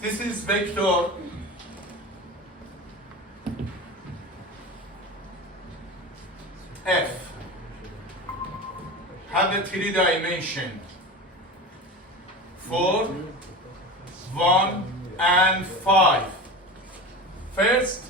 This is vector F. Have a 3 dimension. 4, 1, and 5. First,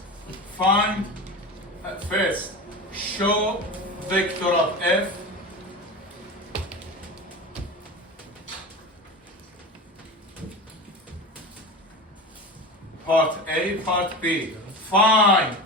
show vector of F. Part A, part B. Find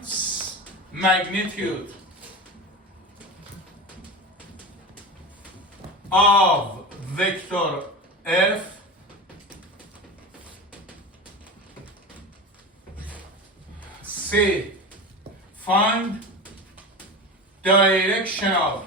magnitude of vector F C. Find direction of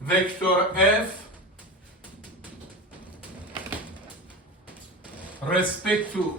vector F respect to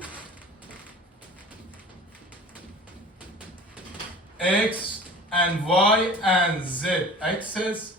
X and Y and Z axis.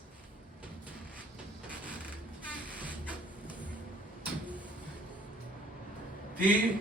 D.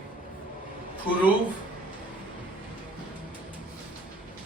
Prove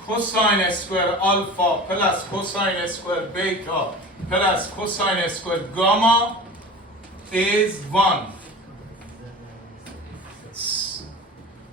cosine square alpha plus cosine square beta plus cosine square gamma is 1.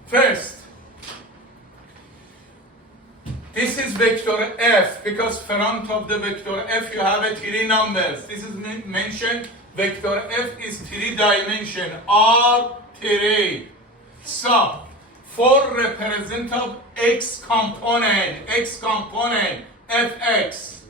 First, this is vector F because front of the vector F you have a 3 numbers. This is mentioned vector F is 3 dimension R3. So, 4 represent of X component Fx.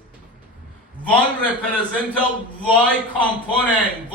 1 represent of Y component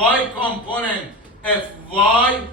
Fy,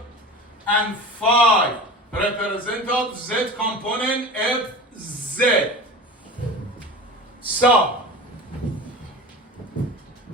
and 5 represent of Z component Fz. So,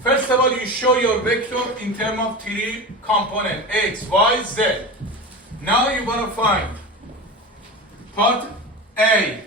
first of all, you show your vector in terms of 3 components, X, Y, Z. Now you want to find part A.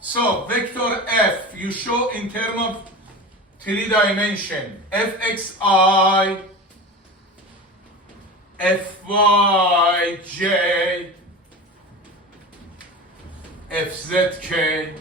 So, vector F, you show in terms of 3 dimension, Fxi, Fyj, Fzk.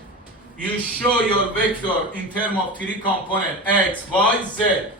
You show your vector in terms of 3 components, X, Y, Z,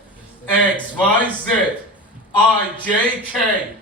X, Y, Z, I, J, K.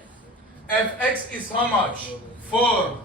Fx is how much? 4,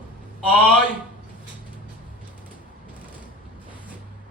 I.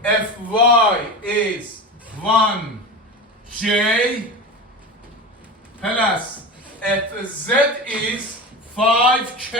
Fy is 1, J, plus Fz is 5K.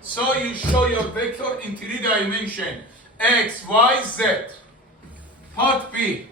So you show your vector in 3 dimension, X, Y, Z. Part B.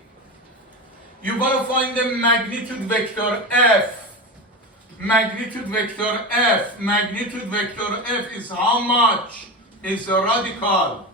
You want to find the magnitude vector F. Magnitude vector F is how much? Is a radical.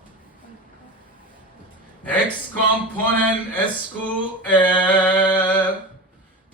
X component square,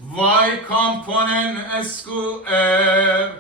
Y component square,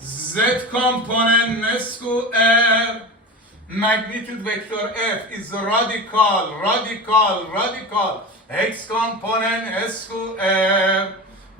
Z component square. Magnitude vector F is radical. X component square,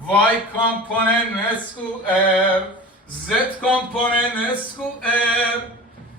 Y component square, Z component square.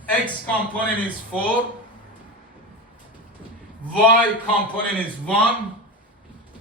X component is 4, Y component is 1,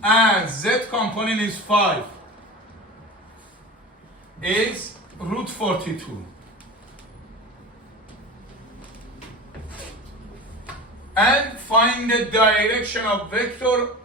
and Z component is 5. Is root 42. And find the direction of vector.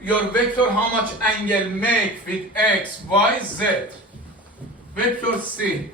Your vector, how much angle make with X, Y, Z. Vector C,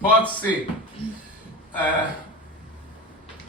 part C.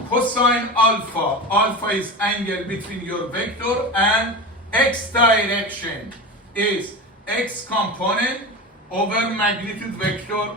Cosine alpha. Alpha is angle between your vector and X direction is X component over magnitude vector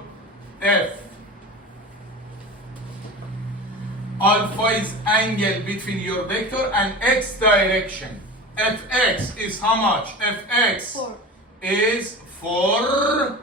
F. Alpha is angle between your vector and X direction. Fx is how much? Fx 4. is 4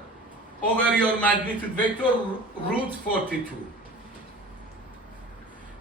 over your magnitude vector root 42.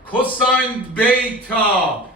Cosine beta.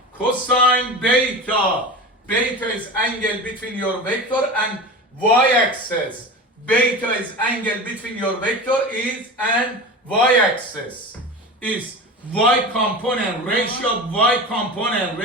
Beta is angle between your vector and y-axis. Beta is angle between your vector is and y-axis is y component ratio of y component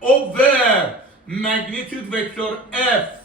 over magnitude vector f.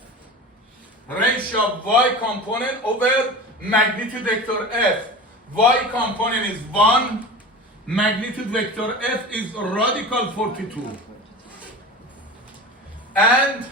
Ratio of y component over magnitude vector f. Y component is 1, magnitude vector f is radical 42. And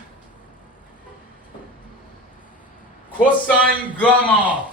cosine gamma,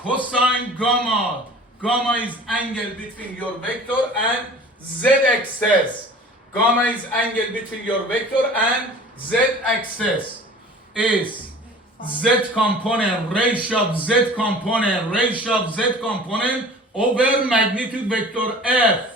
gamma is angle between your vector and z-axis. Gamma is angle between your vector and z-axis is z component, ratio of z component over magnitude vector f.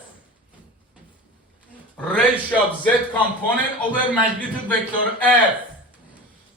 Ratio of z component over magnitude vector f.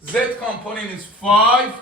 Z component is 5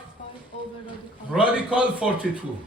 over radical 42.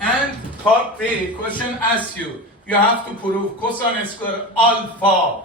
And part B, question asks you have to prove cosine square alpha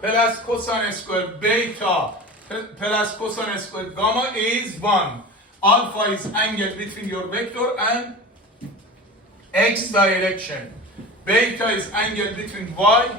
plus cosine square beta plus cosine square gamma is 1. Alpha is angle between your vector and x direction. Beta is angle between y,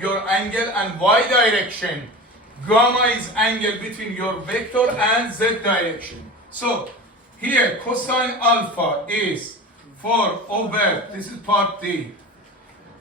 your angle and y direction. Gamma is angle between your vector and z direction. So here cosine alpha is 4 over, this is part D,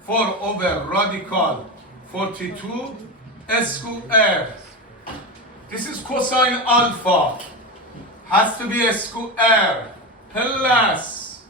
4 over radical 42 square. This is cosine alpha, has to be a square, plus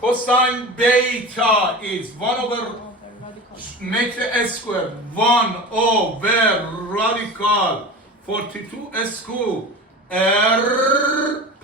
cosine beta is 1 over, make the s square, 1 over radical 42 square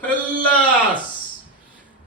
plus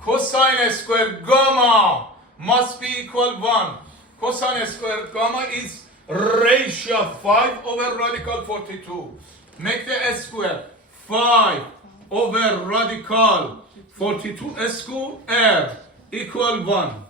cosine square gamma must be equal 1. Cosine square gamma is ratio of 5 over radical 42. Make the s square 5 over radical 42 square equal 1.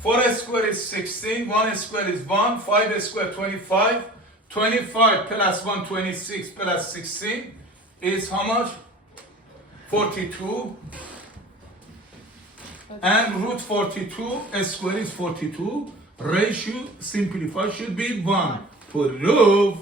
4 square is 16, 1 square is 1, 5 square 25, 25 plus 1, 26 plus 16 is how much? 42. And root 42 square is 42. Ratio simplified should be 1. Prove.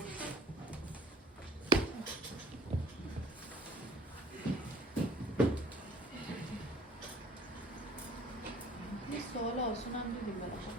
یه سوال آسون هم دیدیم براشون.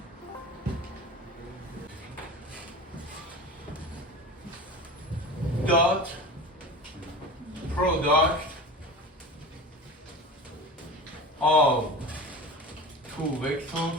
Dot product of two vectors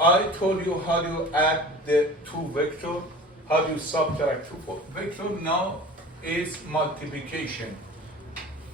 I told you how do you add the two vector, how do you subtract two vector. Now is multiplication.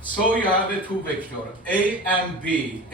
So you have a two vector, A and B,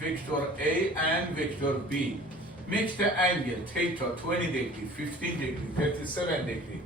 vector A and vector B. Make the angle theta 20 degree, 15 degree, 37 degree.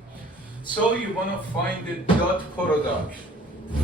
So you want to find the dot product,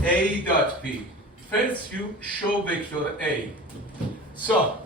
A dot B. First you show vector A. So,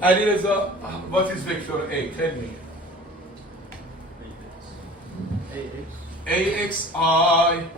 Alireza, what is vector A? Tell me. AXI,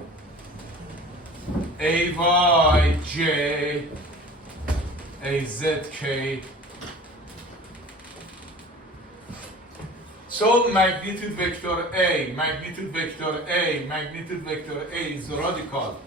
AYJ, AZK. So magnitude vector A is radical.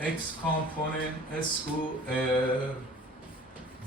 X component square,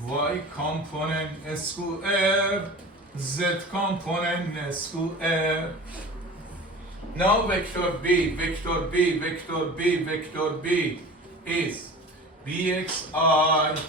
Y component square, Z component square. Now vector B is BXI,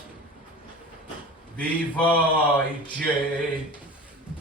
BYJ,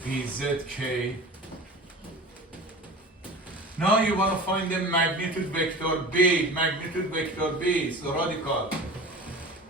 BZK. Now you want to find the magnitude vector B. Magnitude vector B is radical.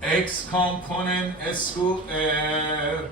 X component square,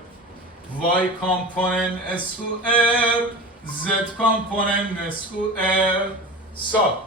Y component square, Z component square. So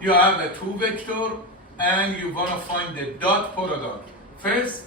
you have a two vector and you want to find the dot product. First,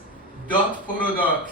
dot product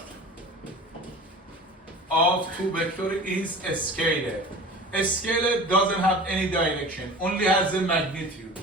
of two vectors is a scalar. A scalar doesn't have any direction, only has a magnitude.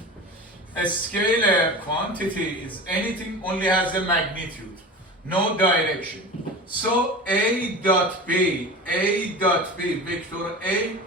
A scalar quantity is anything only has a magnitude, no direction. So A dot B, vector A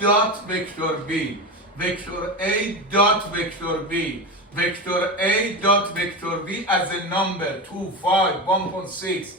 dot vector B, vector A dot vector B, vector A dot vector B as a number 2, 5, 1.6.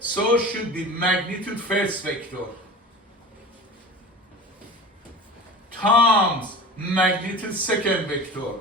So should be magnitude first vector times magnitude second vector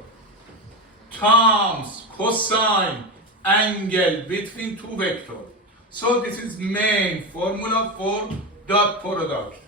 times cosine angle between two vectors. So this is main formula for dot product.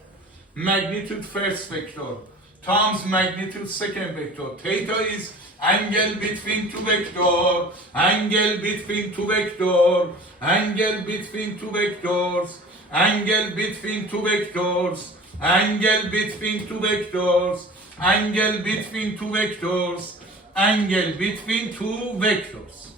Magnitude first vector times magnitude second vector. Theta is angle between two vectors, angle between two vectors, angle between two vectors, angle between two vectors, angle between two vectors, angle between two vectors, angle between two vectors.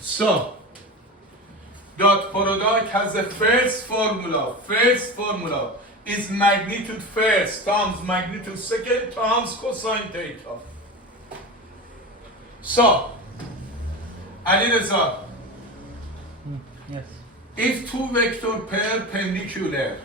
So, dot product has a first formula. First formula is magnitude first times magnitude second times cosine theta. So, Ali Reza, Yes. if two vectors perpendicular,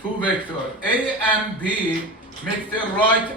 two vectors A and B make the right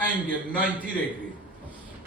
angle 90 degree.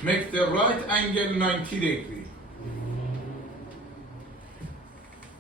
Make the right angle 90 degree.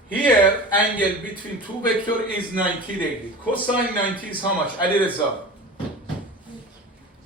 Here, angle between two vectors is 90 degree. Cosine 90 is how much? Ali Reza?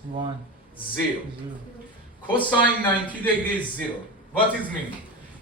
1, 0. 0. Cosine 90 degree is 0. What is meaning?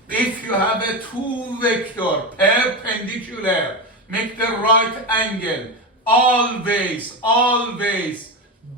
If you have a two vector perpendicular, make the right angle, always,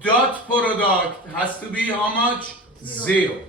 dot product has to be how much? 0.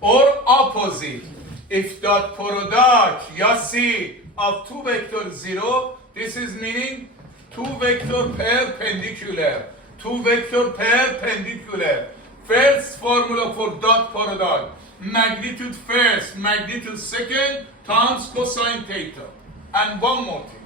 Or opposite. If dot product, Yassi, of two vectors 0, this is meaning two vector perpendicular. Two vector perpendicular. First formula for dot product. Magnitude first, magnitude second, times cosine theta. And one more thing.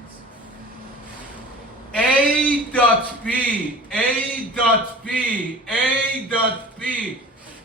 A dot B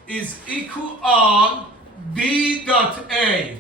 is equal B dot A.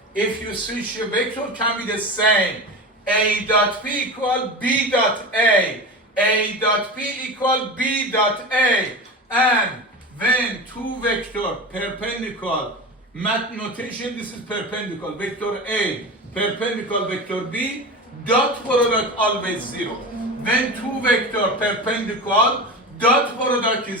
If you switch the vector, can be the same. A dot B equal B dot A. A dot B equal B dot A. And when two vector perpendicular, math notation, this is perpendicular, vector A, perpendicular vector B, dot product always 0. When two vector perpendicular, dot product is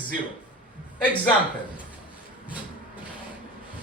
0. Example.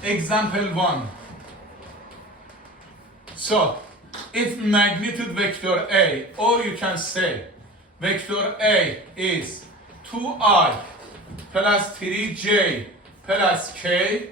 Example 1. So, if magnitude vector A, or you can say vector A is 2i plus 3j plus k,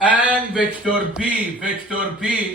and vector B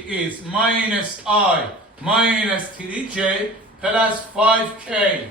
is minus I minus 3j plus 5k.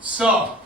So,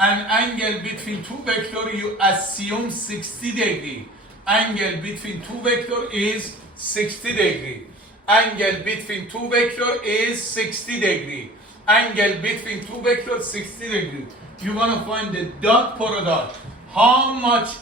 an angle between two vectors, you assume 60 degree. Angle between two vectors is 60 degree. Angle between two vectors is 60 degree. Angle between two vectors 60 degree. You want to find the dot product. How much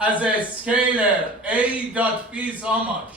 as a scalar? A dot B is how much?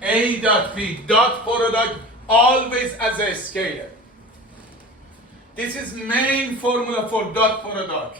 A dot B, dot product always as a scalar. This is main formula for dot product.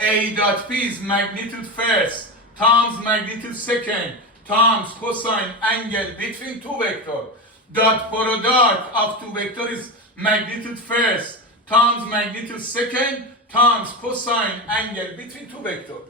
A dot B is magnitude first times magnitude second times cosine angle between two vectors. Dot product of two vectors is magnitude first times magnitude second times cosine angle between two vectors.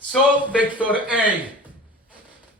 So vector A,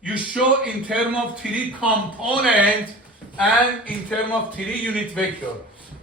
you show in terms of 3 component and in terms of 3 unit vector.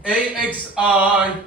AXI,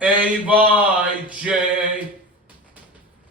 AYJ,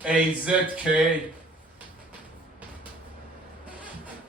AZK.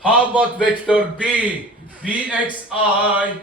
How about vector B? Bxi.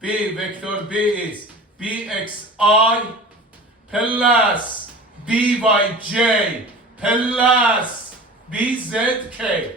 B, vector B is Bxi plus Byj plus Bzk.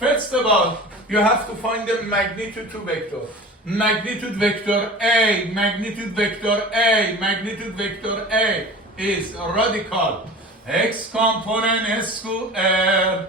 First of all, you have to find the magnitude to vector. Magnitude vector A, magnitude vector A, magnitude vector A is radical x component square,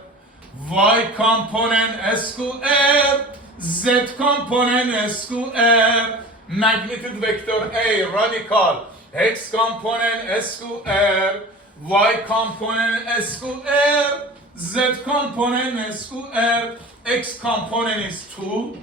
y component square, z component square. Magnitude vector A, radical x component square, y component square, z component square. X component is 2,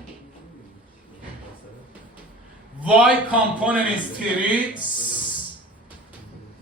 y component is 3,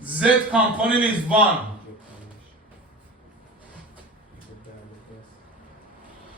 z component is 1.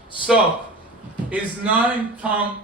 So, is 9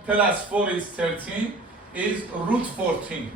plus 4 is 13, is root 14.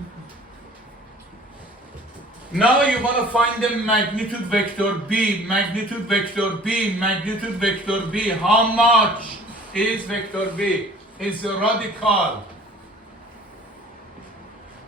Now you want to find the magnitude vector B, magnitude vector B, magnitude vector B. How much is vector B? Is radical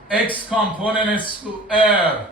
x component square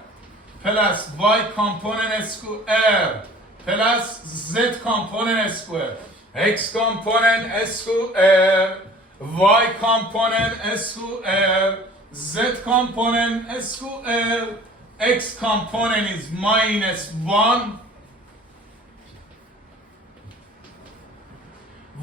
plus y component square plus z component square. X component square, y component square, z component square. X component is minus 1,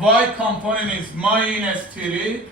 y component is minus 3,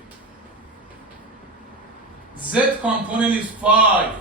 z component is 5,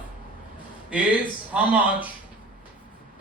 is how much?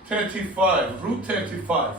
35, root 35.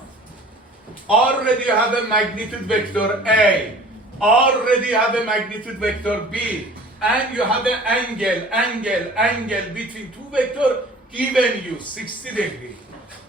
Already you have a magnitude vector A, already have a magnitude vector B, and you have an angle between two vectors given you 60 degrees.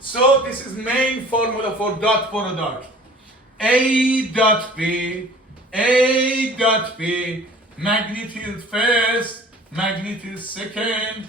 So this is main formula for dot product. A dot B, magnitude first, magnitude second,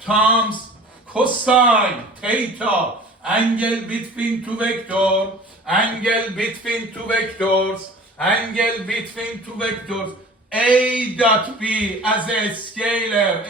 times cosine theta, angle between two vectors, angle between two vectors, angle between two vectors. A dot B as a scalar,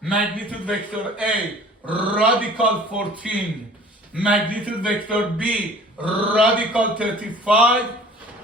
magnitude vector A, radical 14, magnitude vector B, radical 35,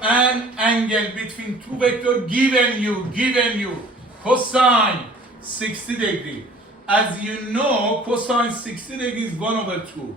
and angle between two vectors given you, cosine 60 degrees. As you know, cosine 60 degrees is 1 over 2.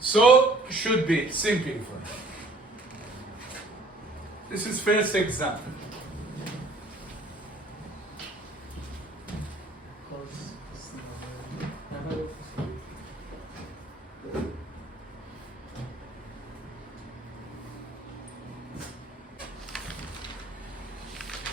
So, should be simplified. This is first example.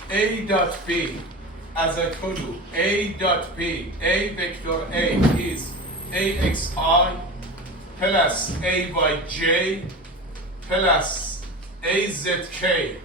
A dot B, as I told you, A dot B, A vector A is AXI plus AYJ plus AZK.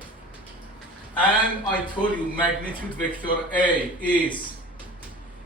And I told you magnitude vector A is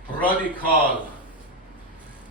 radical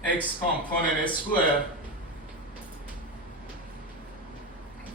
x component square,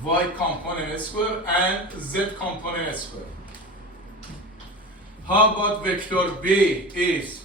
y component square, and z component square. How about vector B is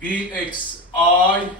Bxi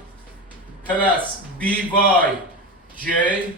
plus Byj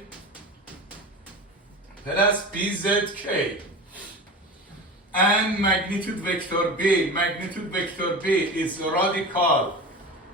plus Bzk. And magnitude vector B is radical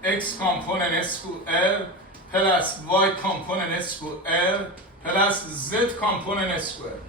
x component square plus y component square plus z component square.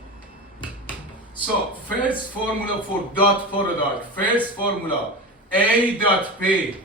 So first formula for dot product, first formula A dot B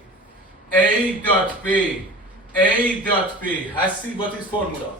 هستی what is formula؟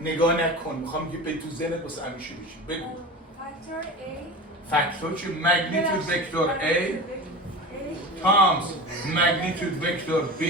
نگاه نکن، میخوام که به تو ذهنت واسه همیشه بشی. بگو. Factor A. Factor چه؟ magnitude vector A times magnitude vector B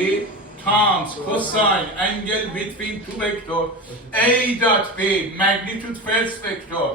times cosine angle between two vectors. A dot B, magnitude first vector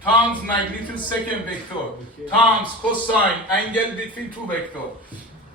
times magnitude second vector times cosine angle between two vectors.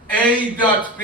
A dot B,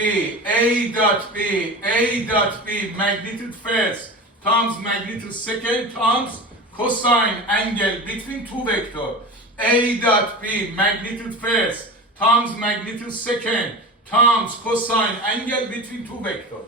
magnitude first times magnitude second times cosine angle between two vectors. A dot B magnitude first times magnitude second times cosine angle between two vectors.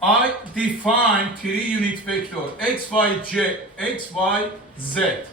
I define three unit vector x, y, z.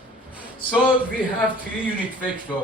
So we have three unit vector.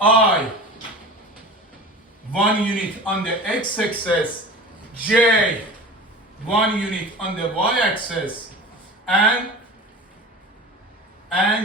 I, 1 unit on the x-axis, j, 1 unit on the y-axis, and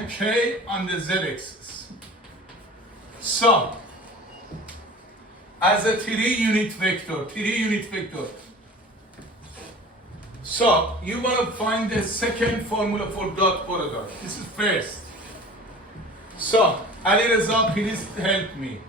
k on the z-axis. So, as a three unit vector. So, you want to find the second formula for dot product. This is first. So, Ali Reza, please help me.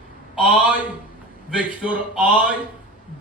Vector I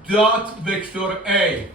dot vector A.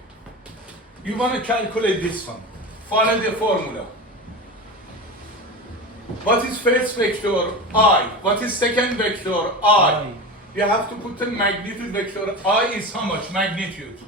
You want to calculate this one. Follow the formula. What is first vector? I. What is second vector? I. You have to put the magnitude vector. I is how much? Magnitude.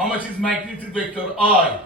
How much is magnitude vector I?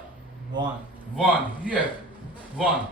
1. 1. Here. 1.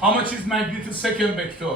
How much is magnitude second vector?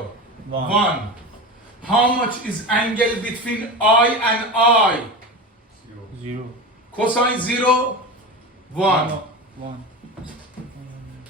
1. How much is angle between I and I? 0. Cosine 0? 1. No, 1.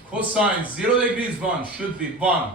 Cosine 0 degrees 1 should be 1.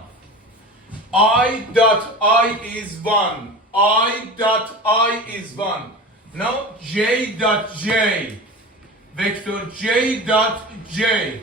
I dot I is 1. I dot I is 1. Now J dot J. Vector J dot J.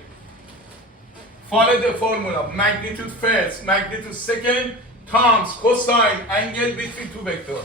Follow the formula. Magnitude first, magnitude second, times cosine angle between two vectors.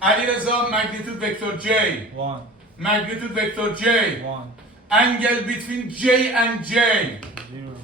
Ali Reza, magnitude vector J. 1. Magnitude vector J. 1. Angle between J and J. 0.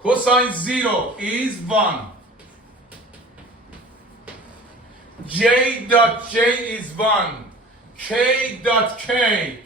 Cosine 0 is 1. J dot J is 1. K dot K.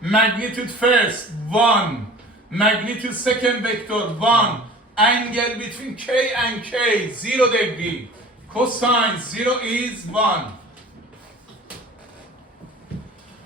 Magnitude first, 1. Magnitude second vector, 1. Angle between K and K, 0 degree. Cosine 0 is 1.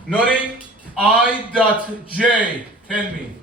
Noting I dot J, tell me.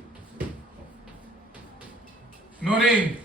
Noting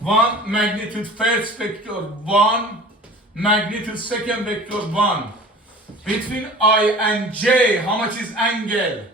1 magnitude first vector 1, magnitude second vector 1. Between I and J, how much is angle?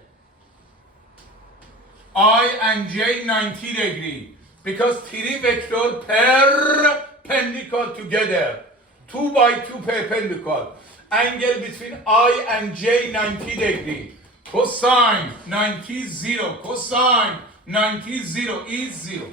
I and J 90 degree. Because three vector perpendicular together. 2 by 2 perpendicular. Angle between I and J 90 degree. Cosine 90 0. Cosine 90 0 is 0.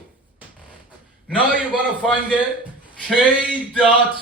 Now you want to find the K dot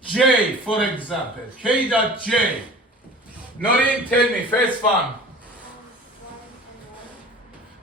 J, for example. K dot J. Noreen, tell me, first one.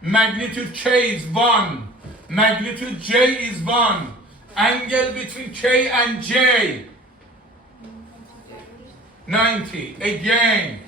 Magnitude K is 1. Magnitude J is 1. Angle between K and J. 90. Again.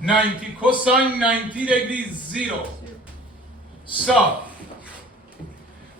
90. Cosine 90 degrees 0. So,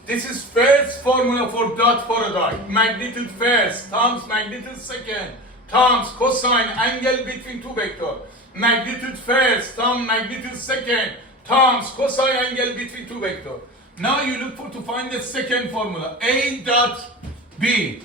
this is first formula for dot product. Magnitude first times magnitude second times cosine angle between two vectors. Magnitude first times magnitude second times cosine angle between two vectors. Now you look for to find the second formula. A dot B.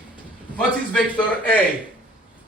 What is vector A?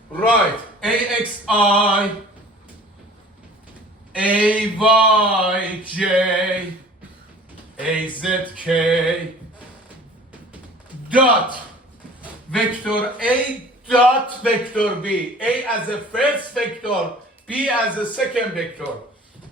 Right. AXI, AYJ, AZK. Dot vector A dot vector B. A as a first vector, B as a second vector.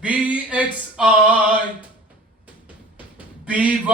BXI, BYJ,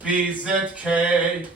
BZK.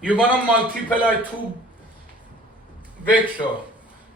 You want to multiply two vectors.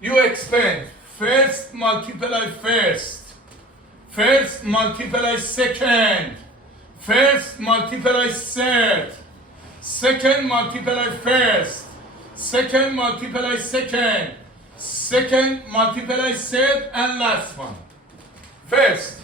You expand. First multiply first. First multiply second. First multiply third. Second multiply first. Second multiply second. Second multiply third and last one. First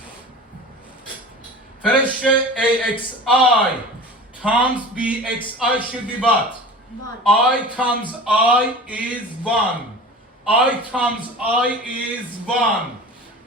AXI times BXI should be what? 1. I times I is 1. I times I is 1.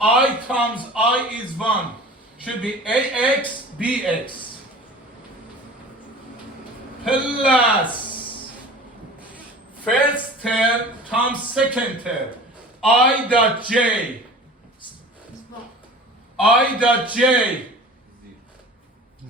I times I is 1. Should be AX, BX. Plus first term times second term. I dot J. Is 1. I dot J.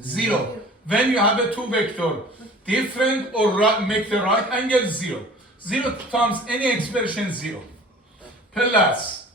0. When you have a two vector different or make the right angle 0. 0 times any expression 0. Plus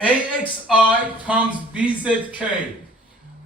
AXI times BZK.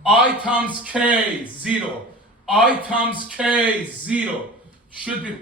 I times K 0. I times K 0. Should be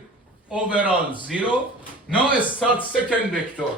overall 0. Now start second vector.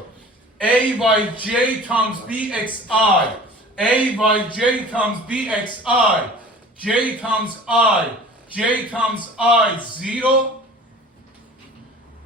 AYJ times BXI. AYJ times BXI. J times I. J times I 0.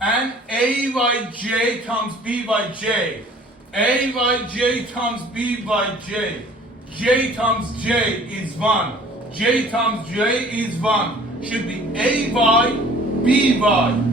And AYJ times BYJ. AYJ times BYJ. J times J is 1. J times J is 1. Should be AY BY.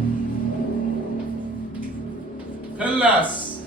Plus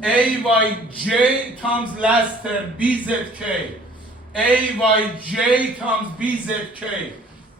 AYJ times last term BZK. AYJ times BZK.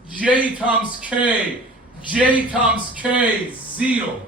J times K. J times K 0.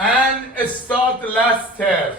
And start the last term.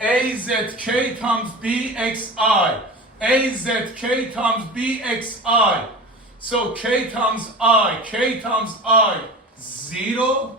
AZK times BXI. AZK times BXI. So K times I. K times I 0.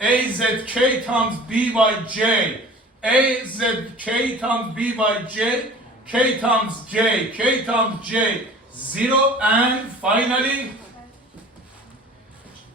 AZK times BYJ. AZK times BYJ. K times J. K times J 0. And finally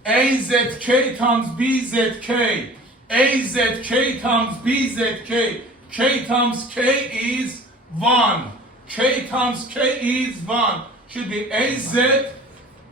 AZK times BZK. AZK times BZK. K times K is 1. K times K is 1. Should be AZ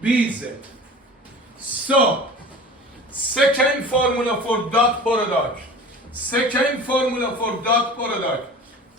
BZ. So second formula for dot product. Second formula for dot product.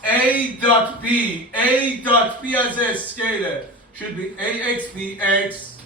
A dot B. A dot B as a scalar should be AX BX.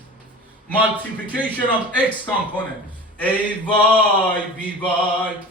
Multiplication of X component. AY BY.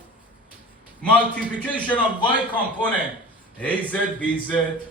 Multiplication of Y component. AZ BZ.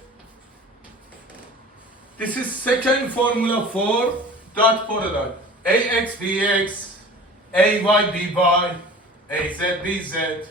This is second formula for dot product. AX BX. AY BY. AZ BZ.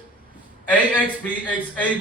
AX BX. AY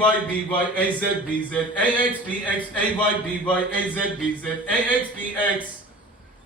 BY. AZ BZ. AX BX. AY BY. AZ BZ. AX BX.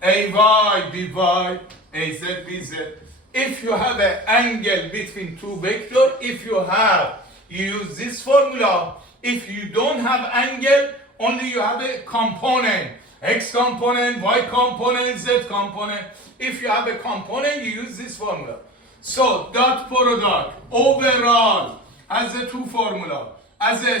AY BY. AZ BZ. If you have an angle between two vectors, if you have, you use this formula. If you don't have angle, only you have a component. X component, Y component, Z component. If you have a component, you use this formula. So dot product overall has a two formula. As a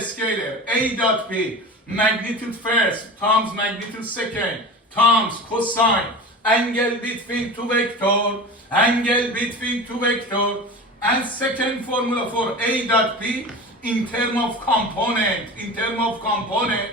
scalar, A dot B, magnitude first times magnitude second times cosine, angle between two vector, angle between two vector, and second formula for A dot B in term of component, in term of component,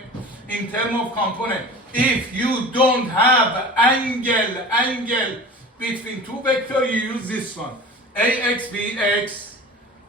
in term of component. If you don't have angle between two vector, you use this one. AX BX,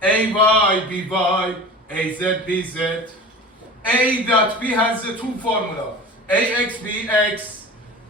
AY BY, AZ BZ. A dot B has the two formula. AX BX,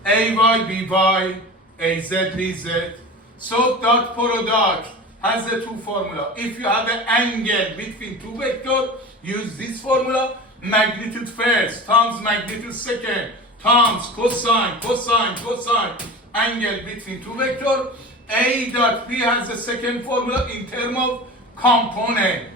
AY BY, AZ BZ. So dot product has the two formula. If you have an angle between two vectors, use this formula. Magnitude first times magnitude second times cosine, cosine, cosine, angle between two vectors. A dot B has the second formula in terms of component.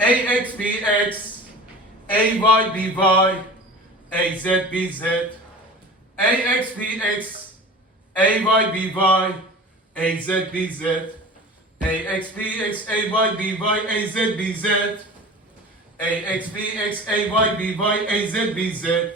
AX BX, AY BY, AZ BZ. AX BX, AY BY, AZ BZ. AX BX, AY BY, AZ BZ. AX BX, AY BY, AZ BZ.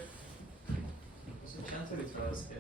چند تا ویکتور هست که؟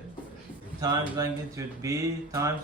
Times magnitude B times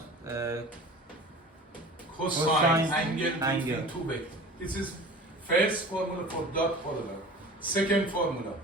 Cosine, Cosine angle between angle. two vectors. This is first formula for dot product. Second formula.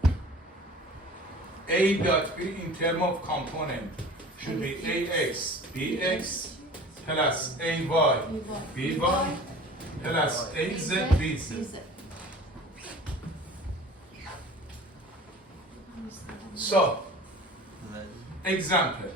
A dot B in terms of component. should be ax bx plus ay by plus az bz. So, example.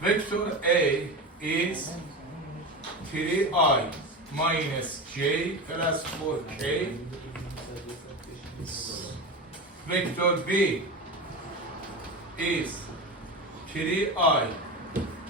Vector A is 3i minus j plus 4k. Vector B is 3i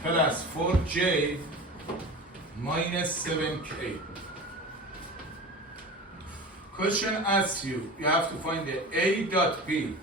plus 4j minus 7k. Question asks you have to find the A dot B.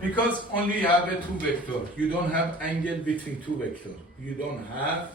Because only you have a two vector, you don't have angle between two vectors. You don't have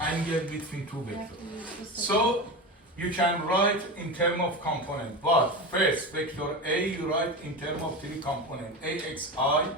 angle between two vectors. So you can write in terms of component, but first vector A you write in terms of three components: AXI,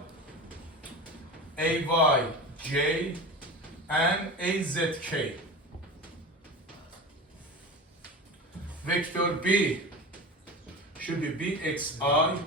AYJ, and AZK. Vector B should be BXI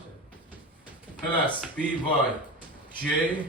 plus BYJ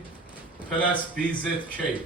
plus BZK.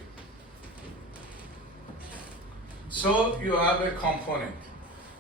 So you have a component.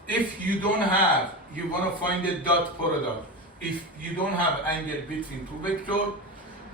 If you don't have, you want to find a dot product. If you don't have angle between two vectors,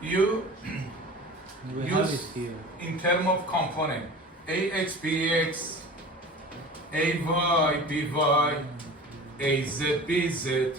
you We have it use here. in terms of component AX BX, AY BY, AZ BZ.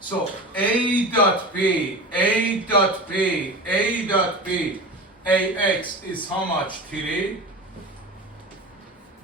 So A dot B, A dot B, A dot B, AX is how much? 3.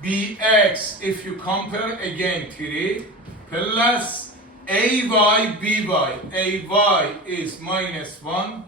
BX, if you compare again 3, plus AY BY. AY is minus 1.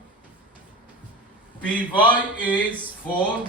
BY is 4.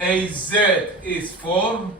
AZ is 4.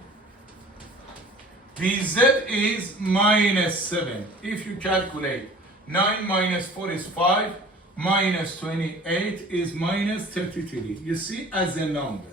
BZ is minus 7. If you calculate 9 minus 4 is 5, minus 28 is minus 33. You see, as a number.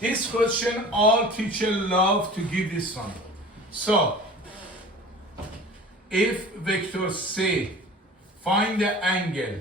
This question, all teachers love to give this one. So, if vector C, find the angle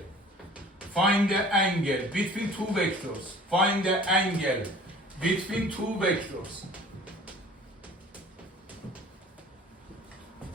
between two vectors, find the angle between two vectors.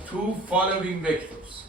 Two following vectors.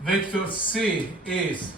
Vector C is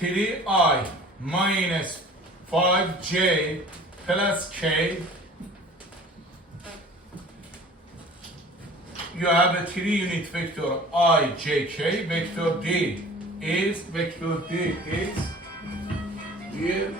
3i minus 5j plus k. You have a 3-unit vector I, j, k. Vector D is here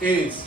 is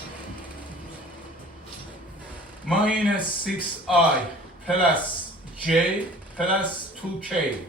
minus 6i plus j plus 2k.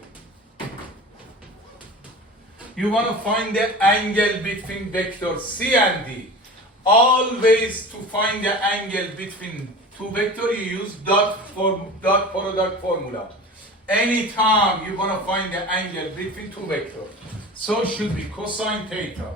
You want to find the angle between vector C and D. Always to find the angle between two vectors, you use dot product formula. Anytime you want to find the angle between two vectors, so it should be cosine theta.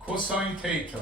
Cosine theta.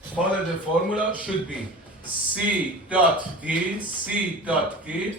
Follow the formula, should be C dot D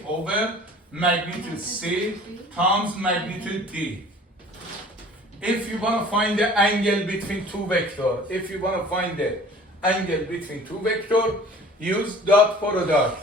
over magnitude C times magnitude D. If you want to find the angle between two vectors, use dot product.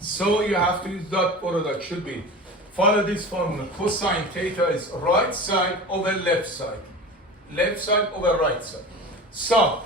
So you have to use dot product, should be. Follow this formula. Cosine theta is right side over left side. Left side over right side. So,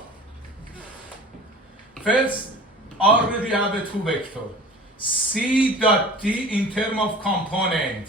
first, already have a two vector. C dot D in terms of component.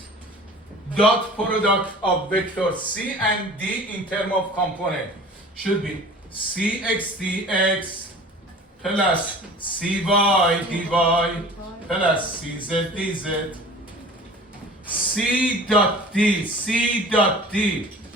Dot product of vector C and D in terms of component should be Cx dx plus Cy dy plus Cz dz. C dot D,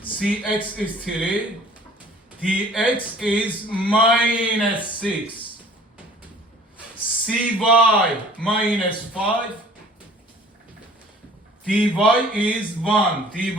Cx is 3, dx is minus 6, Cy minus 5, dy is 1, dy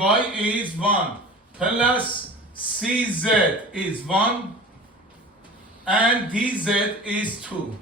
is 1, plus cz is 1, and dz is 2.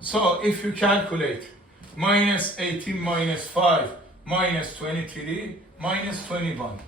So if you calculate minus 18 minus 5 minus 23 minus 21.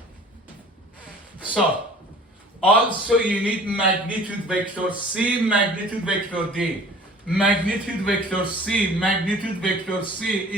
So also you need magnitude vector C, magnitude vector D. Magnitude vector C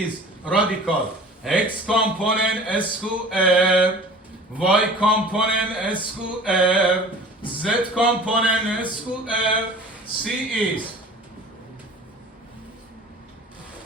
is radical x component S square, y component S square, z component S square. C is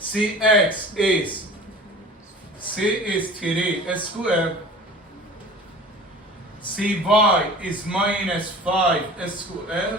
Cx is 3 S square. Cy is minus 5 S square.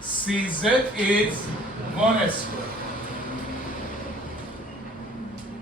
Cz is 1 S square.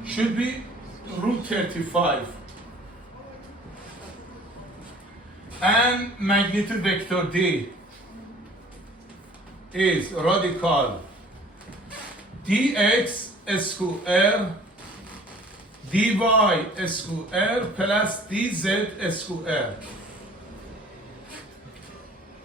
Should be root 35. And magnitude vector D is radical dx square dy square plus dz square.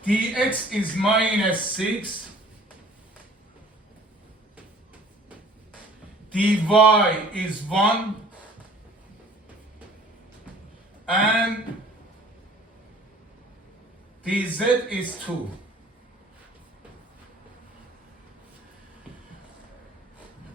Dx is minus 6, dy is 1, and dz is 2.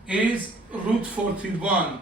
Is root 41.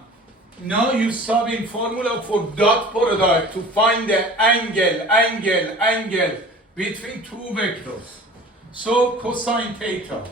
Now you sub in formula for dot product to find the angle between two vectors. So cosine theta,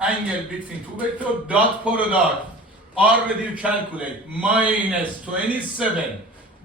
angle between two vectors, dot product, already you calculate, minus 27,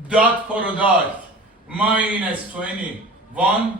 dot product, minus 21,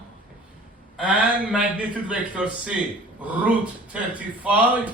and magnitude vector C, root 35,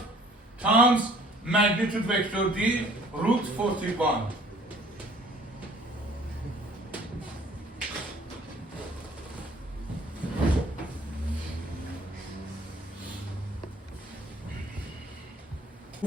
times magnitude vector D, root 41.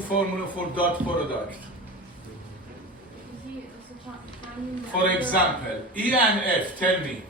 Formula for dot product. For example, E and F, tell me.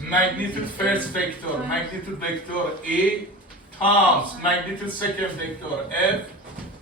Magnitude first vector, magnitude vector A times magnitude second vector F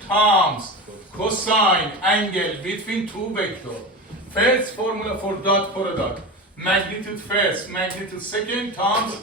times cosine angle between two vectors. First formula for dot product, magnitude first, magnitude second times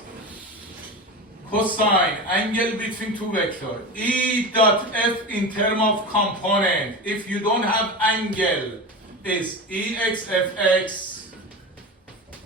cosine angle between two vectors. E dot F in term of component. If you don't have angle, is Ex Fx,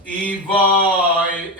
Ey Fy,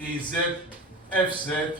Ez Fz.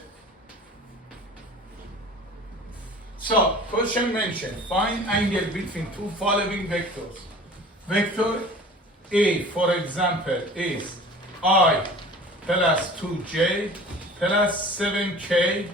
So, question mentioned, find angle between two following vectors. Vector A, for example, is I plus 2j plus 7k,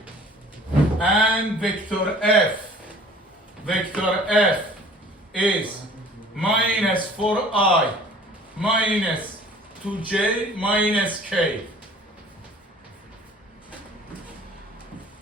and vector F is minus 4i minus 2j minus k.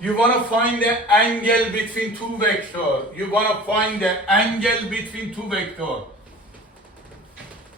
You want to find the angle between two vectors. You want to find the angle between two vectors.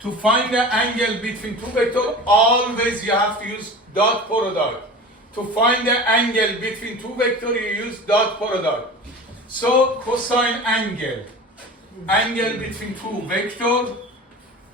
To find the angle between two vectors, always you have to use dot product. To find the angle between two vectors, you use dot product. So cosine angle between two vectors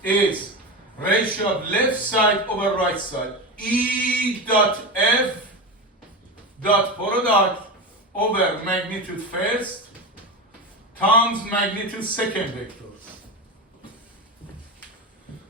is ratio of left side over right side. E dot F dot product over magnitude first times magnitude second vectors.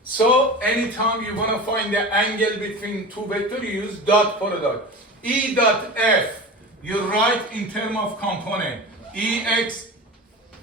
So anytime you want to find the angle between two vectors, you use dot product. E dot F, you write in terms of component. Ex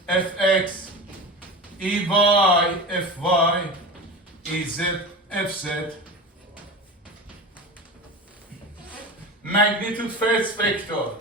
Fx, Ey Fy, Ez Fz. Magnitude first vector.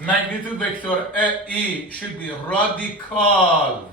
Magnitude vector E should be radical.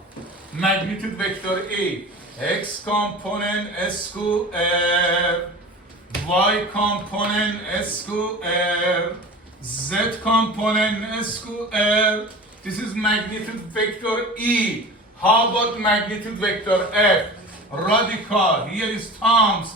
Magnitude vector E. X component S square, Y component S square, Z component square. This is magnitude vector E. How about magnitude vector F? Radical. Here is times.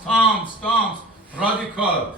Radical.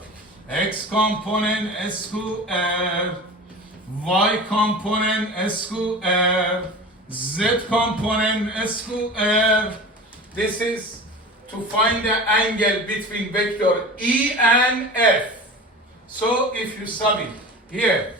X component square. Y component square. Z component square. This is to find the angle between vector E and F. So if you sub it here,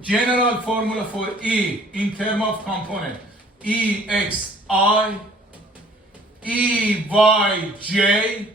general formula for E in terms of component, EXI, EYJ,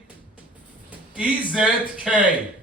EZK.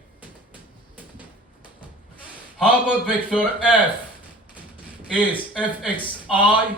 How about vector F? Is FXI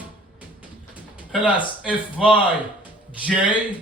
plus FYJ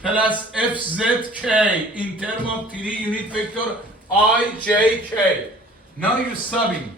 plus FZK in terms of 3 unit vector IJK. Now you subbing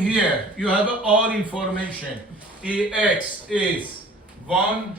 here. You have all information. EX is 1,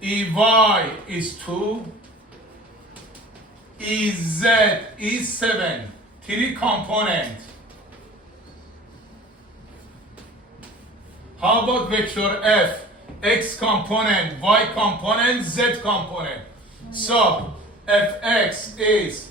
EY is 2, EZ is 7. 3 component. How about vector F? X component, Y component, Z component. So Fx is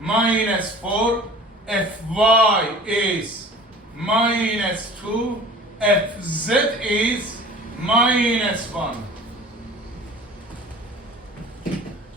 -4, Fy is -2, Fz is -1.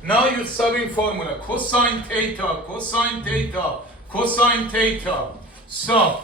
Now you're subbing formula, cosine theta, cosine theta, cosine theta. So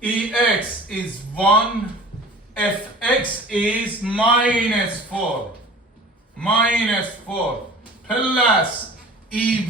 Ex is 1, Fx is -4, plus Ey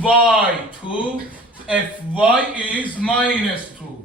2, Fy is -2,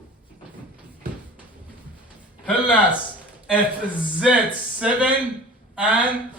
plus Fz 7 and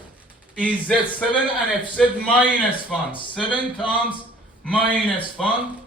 Ez7 and Fz -1. 7 times -1.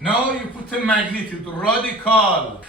Now you put the magnitude, radical.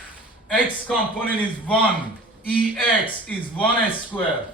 X component is 1. Ex is 1 square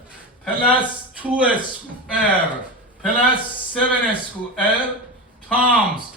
plus 2 square plus 7 square times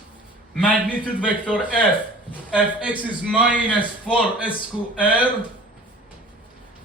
magnitude vector F. Fx is -4 square.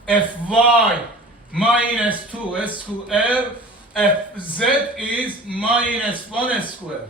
Fy -2 square. Fz is -1 square.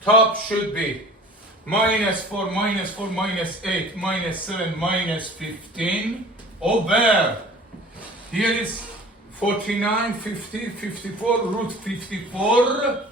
Top should be -4, -4, -8, -7, -15 over. Here is 49, 50, 54, root 54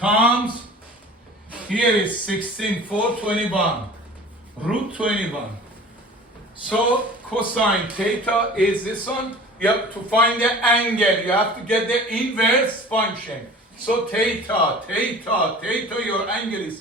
times. Here is 16, 4, 21, root 21. So cosine theta is this one. You have to find the angle. You have to get the inverse function. So theta, your angle is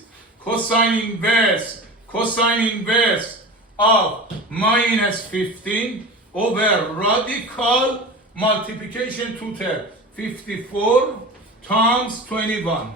cosine inverse of -15 over radical multiplication 2 terms. 54 times 21.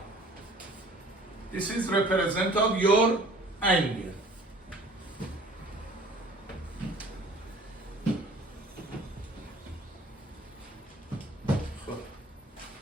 This is representative of your angle.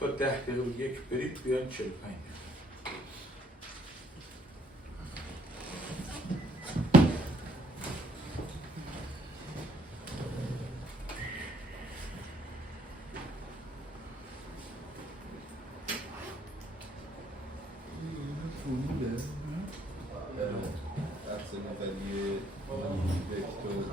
تا 10 دقیقه و 1 برید بیان 45.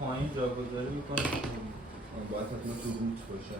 پایین جاگذاری میکنه باید حتما تو روت باشه.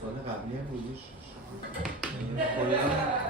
سال قبلی هم بودیش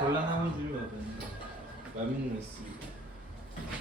کلا همونجوری باید و میدونستی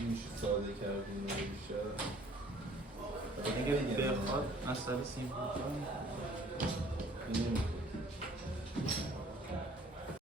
میشه ساده کردیم بیشتر اگه بخواد مسئله سیمپل